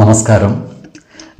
നമസ്കാരം.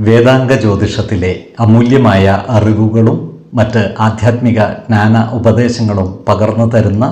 വേദാംഗ ജ്യോതിഷത്തിലെ അമൂല്യമായ അറിവുകളും മറ്റ് ആധ്യാത്മിക ജ്ഞാന ഉപദേശങ്ങളും പകർന്നു തരുന്ന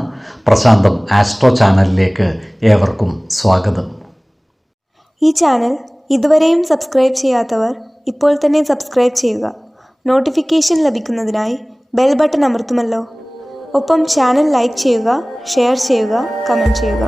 പ്രശാന്തം ആസ്ട്രോ ചാനലിലേക്ക് ഏവർക്കും സ്വാഗതം. ഈ ചാനൽ ഇതുവരെയും സബ്സ്ക്രൈബ് ചെയ്യാത്തവർ ഇപ്പോൾ തന്നെ സബ്സ്ക്രൈബ് ചെയ്യുക. നോട്ടിഫിക്കേഷൻ ലഭിക്കുന്നതിനായി ബെൽ ബട്ടൺ അമർത്തുമല്ലോ. ഒപ്പം ചാനൽ ലൈക്ക് ചെയ്യുക, ഷെയർ ചെയ്യുക, കമൻറ്റ് ചെയ്യുക.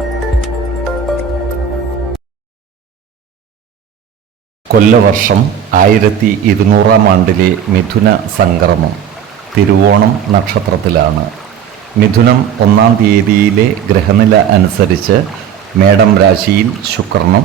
കൊല്ലവർഷം 1200 ആണ്ടിലെ മിഥുന സംക്രമം തിരുവോണം നക്ഷത്രത്തിലാണ്. മിഥുനം 1-ാം തീയതിയിലെ ഗ്രഹനില അനുസരിച്ച് മേടം രാശിയിൽ ശുക്രനും,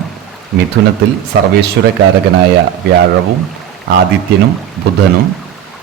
മിഥുനത്തിൽ സർവേശ്വരകാരകനായ വ്യാഴവും ആദിത്യനും ബുധനും,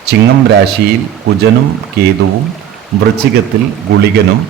ചിങ്ങം രാശിയിൽ കുജനും കേതുവും, വൃശ്ചികത്തിൽ ഗുളികനും,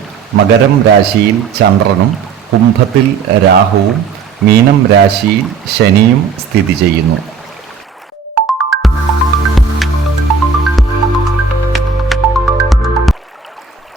മകരം രാശിയിൽ ചന്ദ്രനും, കുംഭത്തിൽ രാഹുവും, മീനം രാശിയിൽ ശനിയും സ്ഥിതി ചെയ്യുന്നു.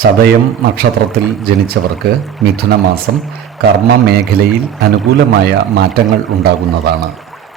ചതയം നക്ഷത്രത്തിൽ ജനിച്ചവർക്ക് മിഥുനമാസം കർമ്മ മേഖലയിൽ അനുകൂലമായ മാറ്റങ്ങൾ ഉണ്ടാകുന്നതാണ്.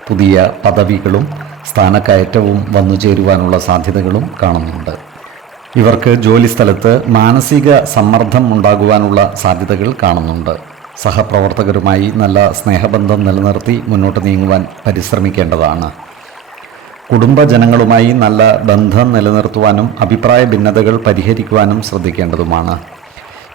പുതിയ പദവികളും സ്ഥാനക്കയറ്റവും വന്നുചേരുവാനുള്ള സാധ്യതകളും കാണുന്നുണ്ട്. ഇവർക്ക് ജോലിസ്ഥലത്ത് മാനസിക സമ്മർദ്ദം ഉണ്ടാകുവാനുള്ള സാധ്യതകൾ കാണുന്നുണ്ട്. സഹപ്രവർത്തകരുമായി നല്ല സ്നേഹബന്ധം നിലനിർത്തി മുന്നോട്ട് നീങ്ങുവാൻ പരിശ്രമിക്കേണ്ടതാണ്. കുടുംബജനങ്ങളുമായി നല്ല ബന്ധം നിലനിർത്തുവാനും അഭിപ്രായ ഭിന്നതകൾ പരിഹരിക്കുവാനും ശ്രദ്ധിക്കേണ്ടതുമാണ്.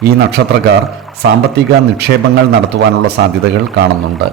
ഈ നക്ഷത്രക്കാർ സാമ്പത്തിക നിക്ഷേപങ്ങൾ നടത്തുവാനുള്ള സാധ്യതകൾ കാണുന്നുണ്ട്.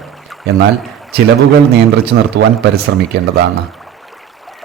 എന്നാൽ ചിലവുകൾ നിയന്ത്രിച്ചു നിർത്തുവാൻ പരിശ്രമിക്കേണ്ടതാണ്.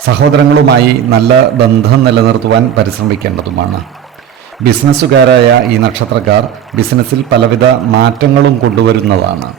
സഹോദരങ്ങളുമായി നല്ല ബന്ധം നിലനിർത്തുവാൻ പരിശ്രമിക്കേണ്ടതുമാണ്. ബിസിനസ്സുകാരായ ഈ നക്ഷത്രക്കാർ ബിസിനസ്സിൽ പലവിധ മാറ്റങ്ങളും കൊണ്ടുവരുന്നതാണ്.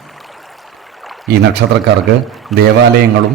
ഈ നക്ഷത്രക്കാർക്ക് ദേവാലയങ്ങളും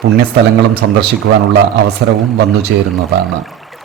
പുണ്യസ്ഥലങ്ങളും സന്ദർശിക്കുവാനുള്ള അവസരവും വന്നു ചേരുന്നതാണ്.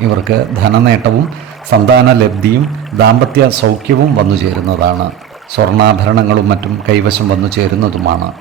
ഇവർക്ക് ധനനേട്ടവും സന്താന ലബ്ധിയും ദാമ്പത്യ സൗഖ്യവും വന്നു ചേരുന്നതാണ്. സ്വർണ്ണാഭരണങ്ങളും മറ്റും കൈവശം വന്നു ചേരുന്നതുമാണ്.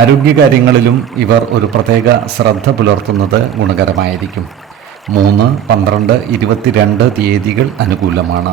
ആരോഗ്യകാര്യങ്ങളിലും ഇവർ ഒരു പ്രത്യേക ശ്രദ്ധ പുലർത്തുന്നത് ഗുണകരമായിരിക്കും. 3, 12, 22 തീയതികൾ അനുകൂലമാണ്.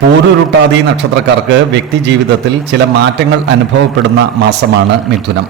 പൂരുരുട്ടാതി നക്ഷത്രക്കാർക്ക് വ്യക്തി ജീവിതത്തിൽ ചില മാറ്റങ്ങൾ അനുഭവപ്പെടുന്ന മാസമാണ് മിഥുനം.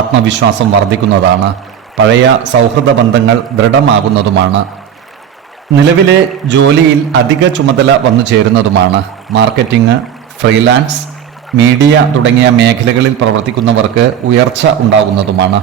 ആത്മവിശ്വാസം വർദ്ധിക്കുന്നതാണ്. പഴയ സൗഹൃദ ബന്ധങ്ങൾ ദൃഢമാകുന്നതുമാണ്. നിലവിലെ ജോലിയിൽ അധിക ചുമതല വന്നു ചേരുന്നതുമാണ്. മാർക്കറ്റിംഗ്, ഫ്രീലാൻസ്, മീഡിയ തുടങ്ങിയ മേഖലകളിൽ പ്രവർത്തിക്കുന്നവർക്ക് ഉയർച്ച ഉണ്ടാകുന്നതുമാണ്.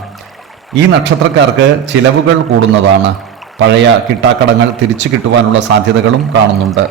ഈ നക്ഷത്രക്കാർക്ക് ചിലവുകൾ കൂടുന്നതാണ്. പഴയ കിട്ടാക്കടങ്ങൾ തിരിച്ചു കിട്ടുവാനുള്ള സാധ്യതകളും കാണുന്നുണ്ട്.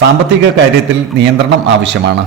സാമ്പത്തിക കാര്യത്തിൽ നിയന്ത്രണം ആവശ്യമാണ്.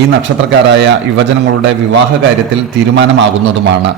ഈ നക്ഷത്രക്കാരായ യുവജനങ്ങളുടെ വിവാഹ കാര്യത്തിൽ തീരുമാനമാകുന്നതുമാണ്.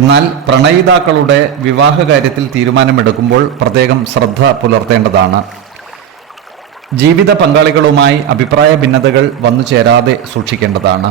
എന്നാൽ പ്രണയിതാക്കളുടെ വിവാഹ കാര്യത്തിൽ തീരുമാനമെടുക്കുമ്പോൾ പ്രത്യേകം ശ്രദ്ധ പുലർത്തേണ്ടതാണ്. ജീവിത പങ്കാളികളുമായി അഭിപ്രായ ഭിന്നതകൾ വന്നു ചേരാതെ സൂക്ഷിക്കേണ്ടതാണ്.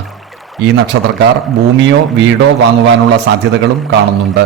ഈ നക്ഷത്രക്കാർ ഭൂമിയോ വീടോ വാങ്ങുവാനുള്ള സാധ്യതകളും കാണുന്നുണ്ട്.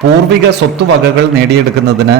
പൂർവിക സ്വത്തുവകകൾ നേടിയെടുക്കുന്നതിന്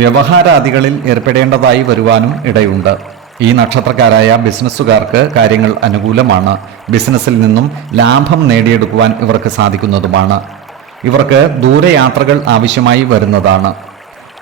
വ്യവഹാരാദികളിൽ ഏർപ്പെടേണ്ടതായി വരുവാനും ഇടയുണ്ട്. ഈ നക്ഷത്രക്കാരായ ബിസിനസ്സുകാർക്ക് കാര്യങ്ങൾ അനുകൂലമാണ്. ബിസിനസ്സിൽ നിന്നും ലാഭം നേടിയെടുക്കുവാൻ ഇവർക്ക് സാധിക്കുന്നതുമാണ്. ഇവർക്ക് ദൂരയാത്രകൾ ആവശ്യമായി വരുന്നതാണ്.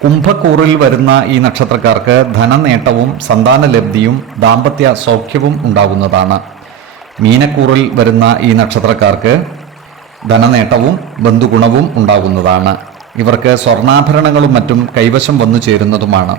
കുംഭക്കൂറിൽ വരുന്ന ഈ നക്ഷത്രക്കാർക്ക് ധനനേട്ടവും സന്താനലബ്ധിയും ദാമ്പത്യ സൗഖ്യവും ഉണ്ടാകുന്നതാണ്. മീനക്കൂറിൽ വരുന്ന ഈ നക്ഷത്രക്കാർക്ക് ധനനേട്ടവും ബന്ധുഗുണവും ഉണ്ടാകുന്നതാണ്. ഇവർക്ക് സ്വർണ്ണാഭരണങ്ങളും മറ്റും കൈവശം വന്നു ചേരുന്നതുമാണ്.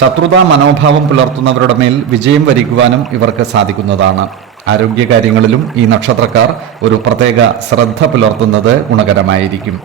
ശത്രുതാ മനോഭാവം പുലർത്തുന്നവരുടെ മേൽ വിജയം വരിക്കുവാനും ഇവർക്ക് സാധിക്കുന്നതാണ്. ആരോഗ്യകാര്യങ്ങളിലും ഈ നക്ഷത്രക്കാർ ഒരു പ്രത്യേക ശ്രദ്ധ പുലർത്തുന്നത് ഗുണകരമായിരിക്കും.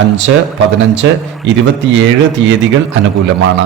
5, 15, 27 തീയതികൾ അനുകൂലമാണ്.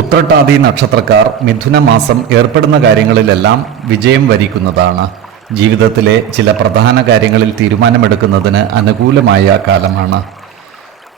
ഉത്രട്ടാതി നക്ഷത്രക്കാർ മിഥുന മാസം ഏർപ്പെടുന്ന കാര്യങ്ങളിലെല്ലാം വിജയം വരിക്കുന്നതാണ്. ജീവിതത്തിലെ ചില പ്രധാന കാര്യങ്ങളിൽ തീരുമാനമെടുക്കുന്നതിന് അനുകൂലമായ കാലമാണ്.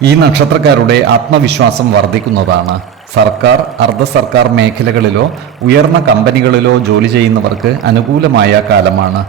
ഈ നക്ഷത്രക്കാരുടെ ആത്മവിശ്വാസം വർദ്ധിക്കുന്നതാണ്. സർക്കാർ, അർദ്ധ സർക്കാർ മേഖലകളിലോ ഉയർന്ന കമ്പനികളിലോ ജോലി ചെയ്യുന്നവർക്ക് അനുകൂലമായ കാലമാണ്.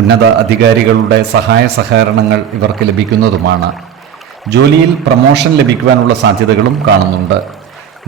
ഉന്നത അധികാരികളുടെ സഹായ സഹകരണങ്ങൾ ഇവർക്ക് ലഭിക്കുന്നതുമാണ്. ജോലിയിൽ പ്രമോഷൻ ലഭിക്കുവാനുള്ള സാധ്യതകളും കാണുന്നുണ്ട്.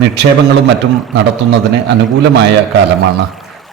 നിക്ഷേപങ്ങളും മറ്റും നടത്തുന്നതിന് അനുകൂലമായ കാലമാണ്.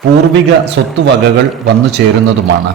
പൂർവിക സ്വത്തുവകകൾ വന്നു ചേരുന്നതുമാണ്.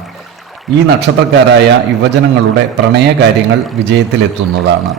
ഈ നക്ഷത്രക്കാരായ യുവജനങ്ങളുടെ പ്രണയകാര്യങ്ങൾ വിജയത്തിലെത്തുന്നതാണ്.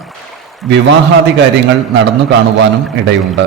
വിവാഹാദി കാര്യങ്ങൾ നടന്നു കാണുവാനും ഇടയുണ്ട്.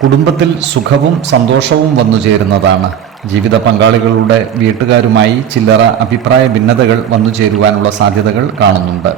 കുടുംബത്തിൽ സുഖവും സന്തോഷവും വന്നു ചേരുന്നതാണ്. ജീവിത പങ്കാളികളുടെ വീട്ടുകാരുമായി ചില്ലറ അഭിപ്രായ ഭിന്നതകൾ വന്നു ചേരുവാനുള്ള സാധ്യതകൾ കാണുന്നുണ്ട്.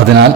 അതിനാൽ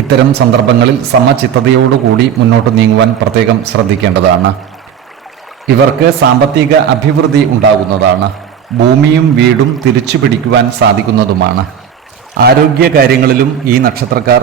ഇത്തരം സന്ദർഭങ്ങളിൽ സമചിത്തതയോടുകൂടി മുന്നോട്ട് നീങ്ങുവാൻ പ്രത്യേകം ശ്രദ്ധിക്കേണ്ടതാണ്. ഇവർക്ക് സാമ്പത്തിക അഭിവൃദ്ധി ഉണ്ടാകുന്നതാണ്. ഭൂമിയും വീടും തിരിച്ചു പിടിക്കുവാൻ സാധിക്കുന്നതുമാണ്. ആരോഗ്യ കാര്യങ്ങളിലും ഈ നക്ഷത്രക്കാർ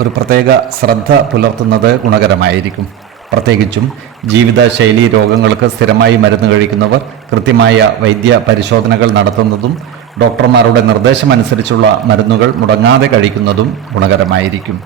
ഒരു പ്രത്യേക ശ്രദ്ധ പുലർത്തുന്നത് ഗുണകരമായിരിക്കും. പ്രത്യേകിച്ചും ജീവിതശൈലി രോഗങ്ങൾക്ക് സ്ഥിരമായി മരുന്ന് കഴിക്കുന്നവർ കൃത്യമായ വൈദ്യ പരിശോധനകൾ നടത്തുന്നതും ഡോക്ടർമാരുടെ നിർദ്ദേശമനുസരിച്ചുള്ള മരുന്നുകൾ മുടങ്ങാതെ കഴിക്കുന്നതും ഗുണകരമായിരിക്കും.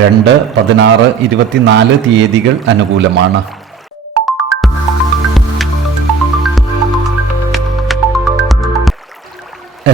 2, 16, 24 തീയതികൾ അനുകൂലമാണ്.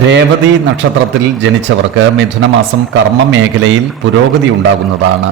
രേവതി നക്ഷത്രത്തിൽ ജനിച്ചവർക്ക് മിഥുനമാസം കർമ്മ മേഖലയിൽ പുരോഗതി ഉണ്ടാകുന്നതാണ്.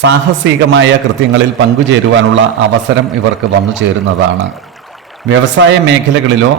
സാഹസികമായ കൃത്യങ്ങളിൽ പങ്കുചേരുവാനുള്ള അവസരം ഇവർക്ക് വന്നു ചേരുന്നതാണ്. വ്യവസായ മേഖലകളിലോ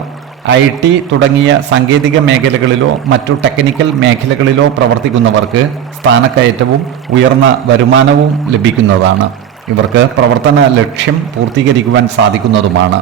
IT തുടങ്ങിയ സാങ്കേതിക മേഖലകളിലോ മറ്റു ടെക്നിക്കൽ മേഖലകളിലോ പ്രവർത്തിക്കുന്നവർക്ക് സ്ഥാനക്കയറ്റവും ഉയർന്ന വരുമാനവും ലഭിക്കുന്നതാണ്. ഇവർക്ക് പ്രവർത്തന ലക്ഷ്യം പൂർത്തീകരിക്കുവാൻ സാധിക്കുന്നതുമാണ്.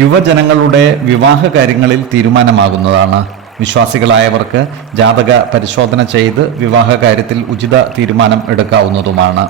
യുവജനങ്ങളുടെ വിവാഹ കാര്യങ്ങളിൽ തീരുമാനമാകുന്നതാണ്. വിശ്വാസികളായവർക്ക് ജാതക പരിശോധന ചെയ്ത് വിവാഹ കാര്യത്തിൽ ഉചിത തീരുമാനം എടുക്കാവുന്നതുമാണ്.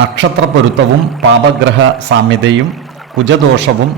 നക്ഷത്ര പൊരുത്തവും പാപഗ്രഹ സാമ്യതയും കുജദോഷവും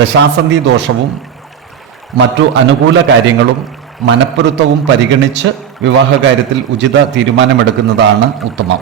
ദശാസന്ധി ദോഷവും മറ്റു അനുകൂല കാര്യങ്ങളും മനപ്പൊരുത്തവും പരിഗണിച്ച് വിവാഹ കാര്യത്തിൽ ഉചിത തീരുമാനമെടുക്കുന്നതാണ് ഉത്തമം.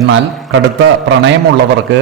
എന്നാൽ കടുത്ത പ്രണയമുള്ളവർക്ക്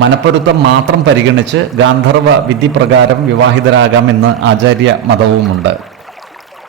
മനപ്പൊരുത്തം മാത്രം പരിഗണിച്ച് ഗാന്ധർവ വിധിപ്രകാരം വിവാഹിതരാകാമെന്ന് ആചാര്യ മതവുമുണ്ട്.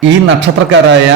ഈ നക്ഷത്രക്കാരായ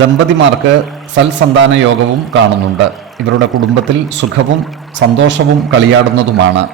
ദമ്പതിമാർക്ക് സൽസന്താന യോഗവും കാണുന്നുണ്ട്. ഇവരുടെ കുടുംബത്തിൽ സുഖവും സന്തോഷവും കളിയാടുന്നതുമാണ്.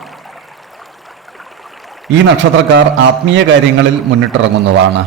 ഈ നക്ഷത്രക്കാർ ആത്മീയ കാര്യങ്ങളിൽ മുന്നിട്ടിറങ്ങുന്നതാണ്.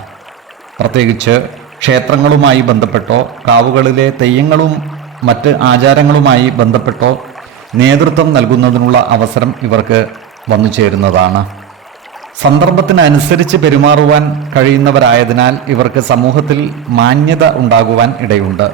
പ്രത്യേകിച്ച് ക്ഷേത്രങ്ങളുമായി ബന്ധപ്പെട്ടോ കാവുകളിലെ തെയ്യങ്ങളും മറ്റ് ആചാരങ്ങളുമായി ബന്ധപ്പെട്ടോ നേതൃത്വം നൽകുന്നതിനുള്ള അവസരം ഇവർക്ക് വന്നു ചേരുന്നതാണ്. സന്ദർഭത്തിനനുസരിച്ച് പെരുമാറുവാൻ കഴിയുന്നവരായതിനാൽ ഇവർക്ക് സമൂഹത്തിൽ മാന്യത ഉണ്ടാകുവാൻ ഇടയുണ്ട്.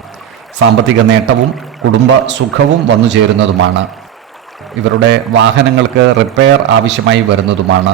സാമ്പത്തിക നേട്ടവും കുടുംബ സുഖവും വന്നു ചേരുന്നതുമാണ്. ഇവരുടെ വാഹനങ്ങൾക്ക് റിപ്പയർ ആവശ്യമായി വരുന്നതുമാണ്.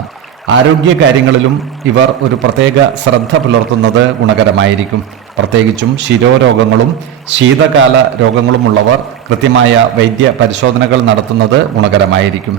ആരോഗ്യ കാര്യങ്ങളിലും ഇവർ ഒരു പ്രത്യേക ശ്രദ്ധ പുലർത്തുന്നത് ഗുണകരമായിരിക്കും. പ്രത്യേകിച്ചും ശിരോരോഗങ്ങളും ശീതകാല രോഗങ്ങളുമുള്ളവർ കൃത്യമായ വൈദ്യ പരിശോധനകൾ നടത്തുന്നത് ഗുണകരമായിരിക്കും.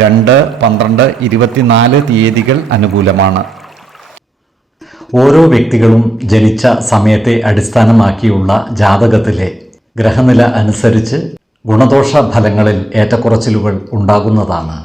2, 12, 24 തീയതികൾ അനുകൂലമാണ്. ഓരോ വ്യക്തികളും ജനിച്ച സമയത്തെ അടിസ്ഥാനമാക്കിയുള്ള ജാതകത്തിലെ ഗ്രഹനില അനുസരിച്ച് ഗുണദോഷ ഫലങ്ങളിൽ ഏറ്റക്കുറച്ചിലുകൾ ഉണ്ടാകുന്നതാണ്.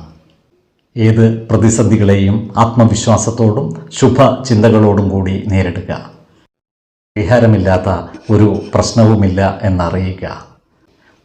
ഏത് പ്രതിസന്ധികളെയും ആത്മവിശ്വാസത്തോടും ശുഭചിന്തകളോടും കൂടി നേരിടുക. പരിഹാരമില്ലാത്ത ഒരു പ്രശ്നവുമില്ല എന്നറിയുക.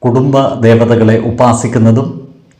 കുടുംബ ദേവതകളെ ഉപാസിക്കുന്നതും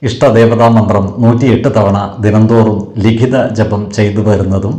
ഇഷ്ടദേവതാ മന്ത്രം 108 തവണ ദിനംതോറും ലിഖിത ജപം ചെയ്തു വരുന്നതും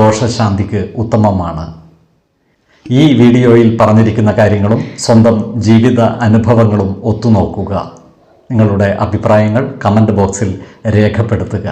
ദോഷശാന്തിക്ക് ഉത്തമമാണ്. ഈ വീഡിയോയിൽ പറഞ്ഞിരിക്കുന്ന കാര്യങ്ങളും സ്വന്തം ജീവിത അനുഭവങ്ങളും ഒത്തുനോക്കുക. നിങ്ങളുടെ അഭിപ്രായങ്ങൾ കമൻറ്റ് ബോക്സിൽ രേഖപ്പെടുത്തുക.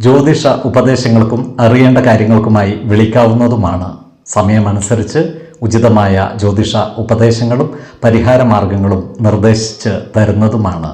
ജ്യോതിഷ ഉപദേശങ്ങൾക്കും അറിയേണ്ട കാര്യങ്ങൾക്കുമായി വിളിക്കാവുന്നതുമാണ്. സമയമനുസരിച്ച് ഉചിതമായ ജ്യോതിഷ ഉപദേശങ്ങളും പരിഹാരമാർഗങ്ങളും നിർദ്ദേശിച്ച് തരുന്നതുമാണ്.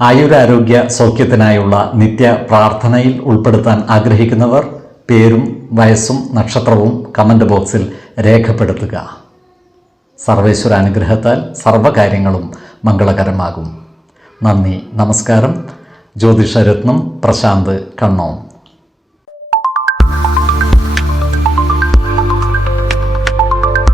ആയുരാരോഗ്യ സൗഖ്യത്തിനായുള്ള നിത്യ പ്രാർത്ഥനയിൽ ഉൾപ്പെടുത്താൻ ആഗ്രഹിക്കുന്നവർ പേരും വയസ്സും നക്ഷത്രവും കമൻറ്റ് ബോക്സിൽ രേഖപ്പെടുത്തുക. സർവേശ്വരാനുഗ്രഹത്താൽ സർവ്വകാര്യങ്ങളും മംഗളകരമാകും. നന്ദി, നമസ്കാരം. ജ്യോതിഷരത്നം പ്രശാന്ത് കണ്ണോം.